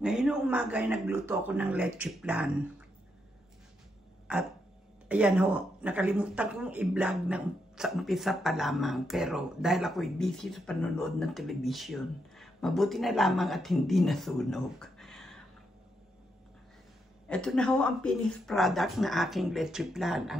Ngayon ng umaga ay nagluto ako ng leche flan. At ayan ho, nakalimutan kong i-vlog sa umpisa pa lamang. Pero dahil ako'y busy sa panonood ng television, mabuti na lamang at hindi nasunog. Ito na ho ang finished product na aking leche flan.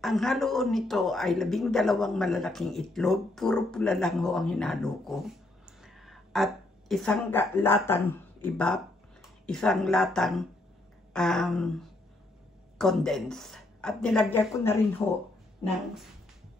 Ang haloon nito ay 12 malalaking itlog. Puro pula lang ho ang hinalo ko. At isang latang ibap, isang latang condensed. At nilagyan ko na rin ho ng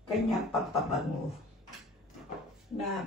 kanyang pampabango na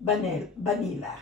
vanilla.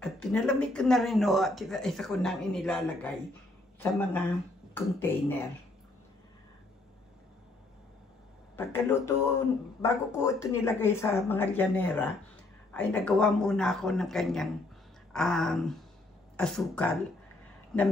At pinalamig ko na rin ho at isa ko nang inilalagay sa mga container. Pagkaluto, bago ko ito nilagay sa mga lyanera, ay nagawa muna ako ng kanyang asukal na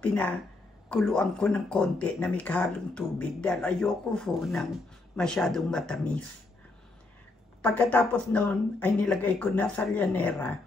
pinakuluan ko ng konti na may kahalong tubig dahil ayoko ho ng masyadong matamis. Pagkatapos noon ay nilagay ko na sa lyanera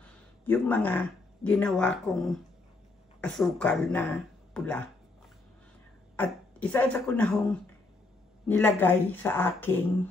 yung mga ginawa kong asukal na pula. At isa-isa ko na hong nilagay sa aking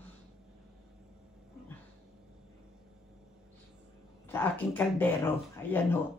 kaldero. Ayan ho,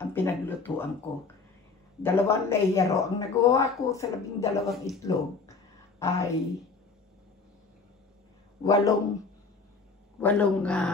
ang pinaglutuan ko. 2 layer ho. Ang nagawa ko sa 12 itlog ay 8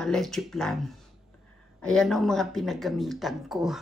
leche flan. Ayan ho mga pinagamitan ko.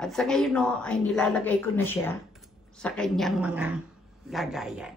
At sa ngayon ho, ay nilalagay ko na siya sa kanyang mga lagayan.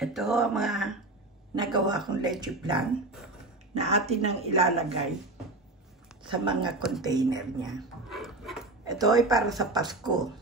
Ito ang mga nagawa kong leche flan na atin nang ilalagay sa mga container niya. Ito ay para sa Pasko.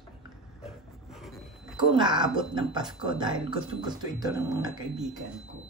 Kung aabot ng Pasko dahil gusto ito ng mga kaibigan ko.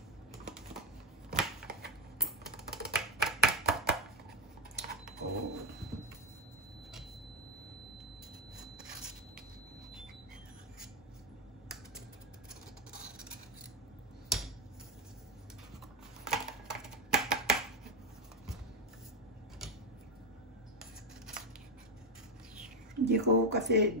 Hindi ko kasi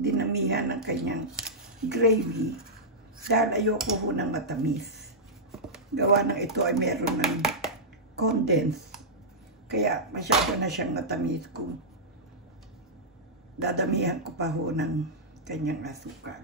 dinamihan ng kanyang gravy dahil ayoko ho ng matamis. Gawa ng ito ay meron ng condensed. Kaya masyado na siyang matamis kung dadamihan ko pa ho ng kanyang asukal.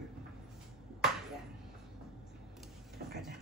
Ayan. Saka na.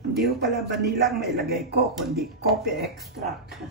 Hindi ko pala vanilla ang mailagay ko, kundi coffee extract.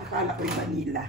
Akala ko'y vanilla.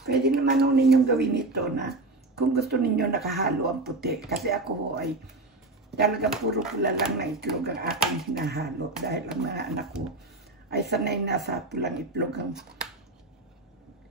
Pwede naman nung ninyong gawin ito na kung gusto ninyo nakahalo ang puti. Kasi ako ho ay talagang puro pula lang na itlog ang aking hinahalo. Dahil ang mga anak ko ay sanay na sa pulang itlog ang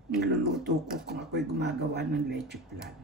niluluto ko kung ako'y gumagawa ng leche flan.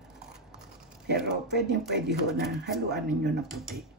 Pero pwede ho na haluan ninyo na puti.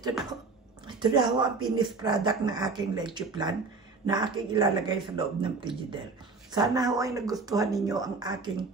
Ito na ho ang finished product ng aking leche flan na aking ilalagay sa loob ng frigider. Sana ho ay nagustuhan ninyo ang aking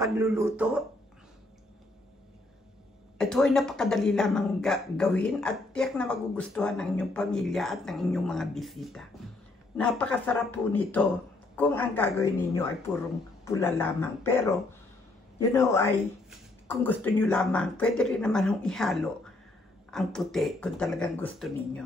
pagluluto. Ito ay napakadali lamang gawin at tiyak na magugustuhan ng inyong pamilya at ng inyong mga bisita. Napakasarap po nito kung ang gagawin ninyo ay purong pula lamang. Pero, ay kung gusto nyo lamang, pwede rin naman hong ihalo ang puti kung talagang gusto ninyo.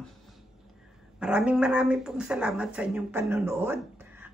Maraming pong salamat sa inyong panonood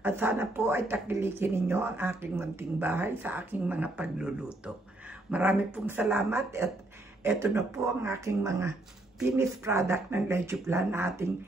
at sana po ay takilikin ninyo ang aking munting bahay sa aking mga pagluluto. Marami pong salamat at eto na po ang aking mga finished product ng leche flan na ating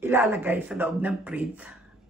ilalagay sa loob ng fridge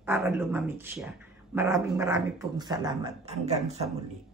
para lumamig siya. Maraming pong salamat. Hanggang sa muli.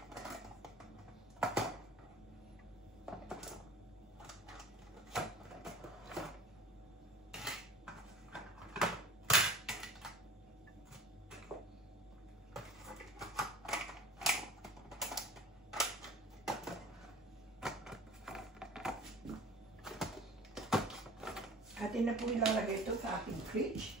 Atin na po ilalagay ito sa ating fridge.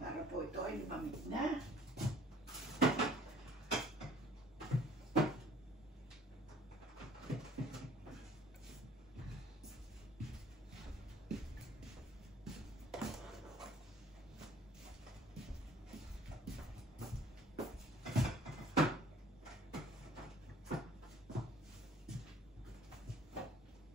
Para po ito ay lumamig na.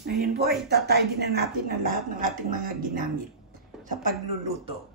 Ngayon po, itatidy na natin ang lahat ng ating mga ginamit sa pagluluto.